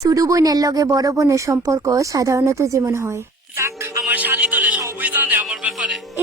ছোট বোনের লগে বড় বোনের সম্পর্ক সাধারণত যেমন হয়,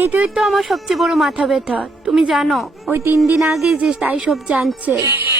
এটাই তো আমার সবচেয়ে বড় মাথা ব্যথা। তুমি জানো, ওই 3 দিন আগে যে তাই সব জানছে,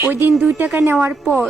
ওই দিন 2 টাকা নেওয়ার পর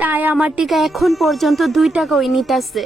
তাই আমার টিকা এখন পর্যন্ত 2 টাকা ওই নিতেছে।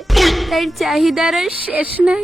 তাই চাহিদার আর শেষ নাই।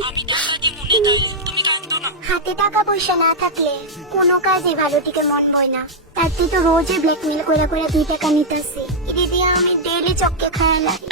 হাতে টাকা পয়সা না থাকলে কোনো কাজে ভালো টিকে মন বয় না। তার তুই তো রোজই ব্ল্যাকমেল করে 2 টাকা নিতেছি। দিদি আমি ডেইলি চক্কে খাওয়া লাগে।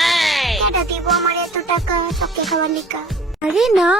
এটা দিব আমার এত টাকা চক্কে খাওয়ার লিকা। আরে না,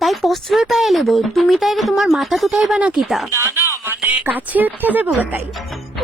তাই প্রশ্রয় পাই নেব। তুমি তাইলে তোমার মাথা উঠাইবা না কিতা? কাছে উঠে যাবো তাই।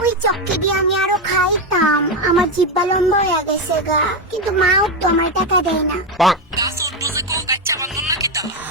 ওই চক্কে দিয়ে আমি আরো খাইতাম। আমার জিব্বা লম্বা হয়ে গেছে গা, কিন্তু মাও তো আমার টাকা দেয় না।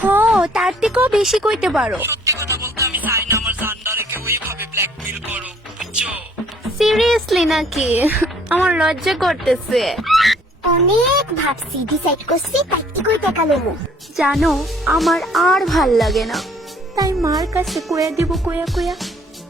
হ, তার থেকেও বেশি কইতে পারো। সিরিয়াসলি নাকি? আমার লজ্জা করতেছে। অনেক ভাবছি, ডিসাইড করছি তাইতে কই টাকা লমু। জানো, আমার আর ভাল লাগে না, তাই মার কাছে কয়া দিব। কয়া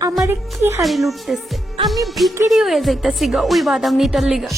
আমারে কি হারি লুটতেছে। আমি ভিখারি হয়ে যাইতাছি গা ওই বাদাম নিটার লিগা।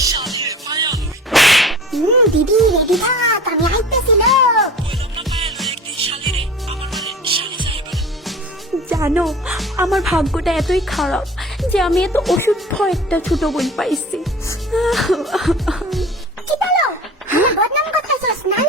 দিদি রেডি থাক, আমি আইতেছি। জানো, আমার ভাগ্যটা এতই খারাপ যে আমি এত অসুস্থ একটা ছোট বোন পাইছি। কি বলো? বদনাম করতেছস না?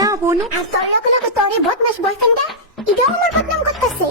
না বোনু। আর তোর লগে তোরে বদমাশ বয়ফ্রেন্ডটা এটা আমার বদনাম করতেছে।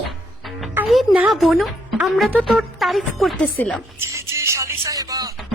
আরে না বোনু, আমরা তো তোর তারিফ করতেছিলাম।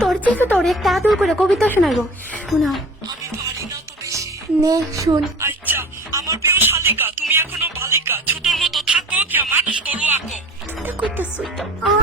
তোর থেকে তোর একটা আদর করে কবিতা শোনাবো, শোনাও। নে শুন। আচ্ছা, আমার প্রিয় শালিকা, তুমি এখনো বালিকা, ছোটর মতো থাকো কি মানুষ বড় আঁকো। চিন্তা করতেছো এটা? ও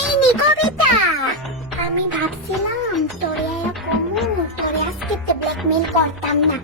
এই নি কবিতা। আমি ভাবছিলাম তোরে তোরে আজকে ব্ল্যাকমেল করতাম না,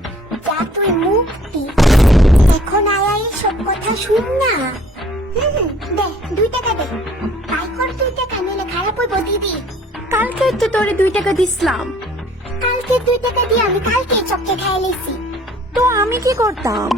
যা তুই মুক্তি। এখন আয় সব কথা শুন না। দে 2 টাকা দে। তাই কর 2 টাকা, নিলে খারাপ হইব দিদি। কালকে তো তোরে 2 টাকা দিছিলাম। কালকে 2 টাকা দিয়ে আমি কালকে চপকে খাই লেছি। তো আমি কি করতাম?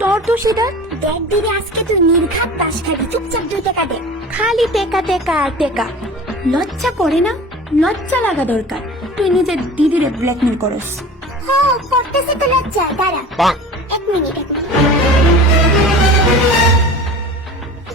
তোর তো সেটা। দেখ দিদি, আজকে তুই নির্ঘাত তাস খাবি, চুপচাপ 2 টাকা দে। খালি টেকা। লজ্জা করে না? লজ্জা লাগা দরকার। তুই নিজের দিদিরে ব্ল্যাকমেল করস। করতেছে তো লজ্জা। দাঁড়া 1 মিনিট।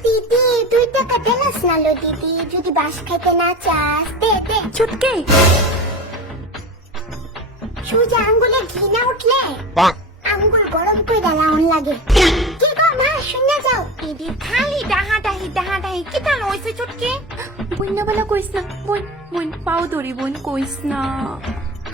দিদি 2 টাকা দেলাস না লো দিদি, যদি বাস খাইতে না চাস দে। ছুটকে সুজা আঙ্গুলে ঘি না উঠলে আঙ্গুল গরম করে লাউন লাগে। কি গো মা, শুনে যাও। দিদি খালি ডাহাডাহি কিতা লইছে ছুটকে। বন্যা বলা কইস না বোন, পাও ধরি বোন, কইস না।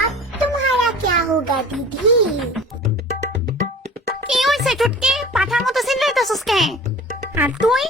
अब तुम्हारा क्या होगा दीदी? কি হইছে ছুটকে? পাঠার মতো চিল্লাইতাছস কে? আর তুই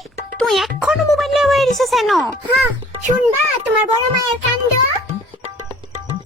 এখনো মোবাইল লয়ে বইরে দিছিস কেন? হ্যাঁ, শুনবা তোমার বড় মায়ের কাণ্ড।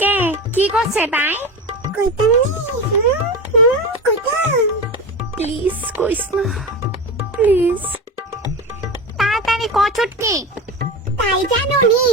কে কি করছে তাই? কইতাম কইতাম। প্লিজ কইস না, প্লিজ। তাড়াতাড়ি ক ছুটকি। তাই জানো নি,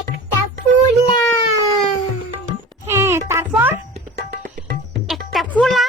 একটা ফুলা। হ্যাঁ, তারপর একটা ফুলা।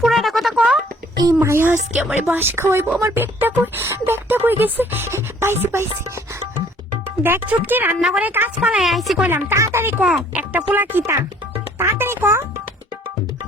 ফুলাটা কথা ক। এই মায়া আজকে আমার বাস খাওয়াইবো। আমার ব্যাগটা কই গেছে? পাইছি। দেখ ছুটকি, রান্না করে কাজ পালাই আইছি কইলাম, তাড়াতাড়ি ক একটা ফুলা কিতা, তাড়াতাড়ি ক।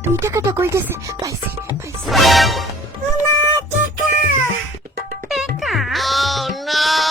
2 টাকাটা কই গেছে? পাইছি। মা টাকা।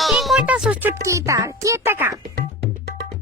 কি কইতাছস ছুটকি? তার কি টাকা?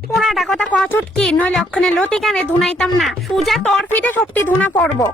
পুরাটা কথা ক ছুটকি, নইলে অক্ষণে লতি কানে ধুনাইতাম না। সুজা তোর ফিটে সবটি ধুনা পড়বো।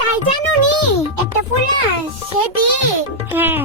তাই জানো নি, একটা ফুলা সেদিন হ্যাঁ,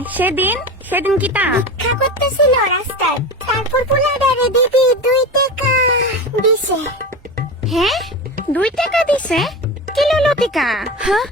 সেদিন কিতা? ভিক্ষা করতেছিল রাস্তায়। তারপর ফুলাটারে দিদি 2 টাকা দিছে। হ্যাঁ, 2 টাকা দিছে? কিলো লতিকা? হ্যাঁ,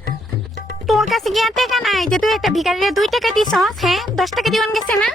তোর কাছে গিয়া টাকা নাই যে তুই একটা ভিখারিরে 2 টাকা দিছস? হ্যাঁ, 10 টাকা দিওয়ান গেছে না?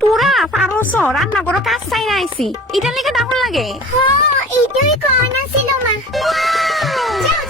তোরা পারছ রান্না করো, কাজ চাই না আইছি, এটার লেগে দাবল লাগে। হ্যাঁ, এইটাই কর্না ছিল মা।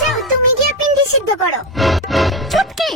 যাও তুমি গিয়ে পিন্ডি সিদ্ধ করো। চুপকি,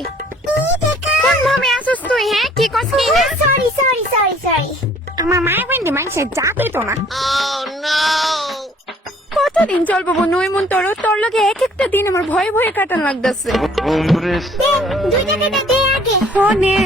কোন ভাবে আসুস তুই? হ্যাঁ, কি করছ কি না? সরি। আমার মায়ের ফ্রেন্ডে মানুষের যা পেত না। কতদিন চলবো বোন এমন? তোর লগে এক একটা দিন আমার ভয়ে কাটান লাগতেছে। 2 টাকাটা দে আগে। নে,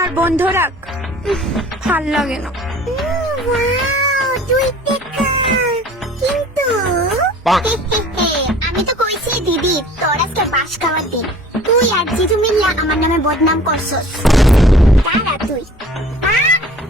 আর বন্ধ রাখ, ভাল লাগে না। ওয়াও 2 টাকা। আমি তো কইছি দিদি তোর আজকে বাস খাওয়াতে, তুই আর জিজু মিল্লা আমার নামে বদনাম করছস। কারা তুই?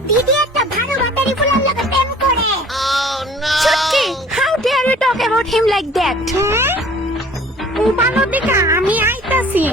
দিদি একটা ভালো বাটারি ফুলার লগে প্রেম করে। Chhutki, how dare you talk about him like that? ও ভালো দেখা আমি আইতাছি।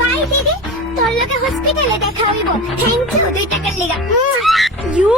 বাই দিদি, তোর লগে হসপিটালে দেখা হইব। থ্যাংক ইউ 2 টাকার লিগা। ইউ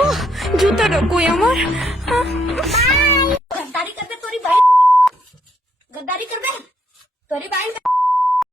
জুতাটা কই আমার? বাই। गद्दारी करबे तोरी भाई गद्दारी करबे तोरी भाई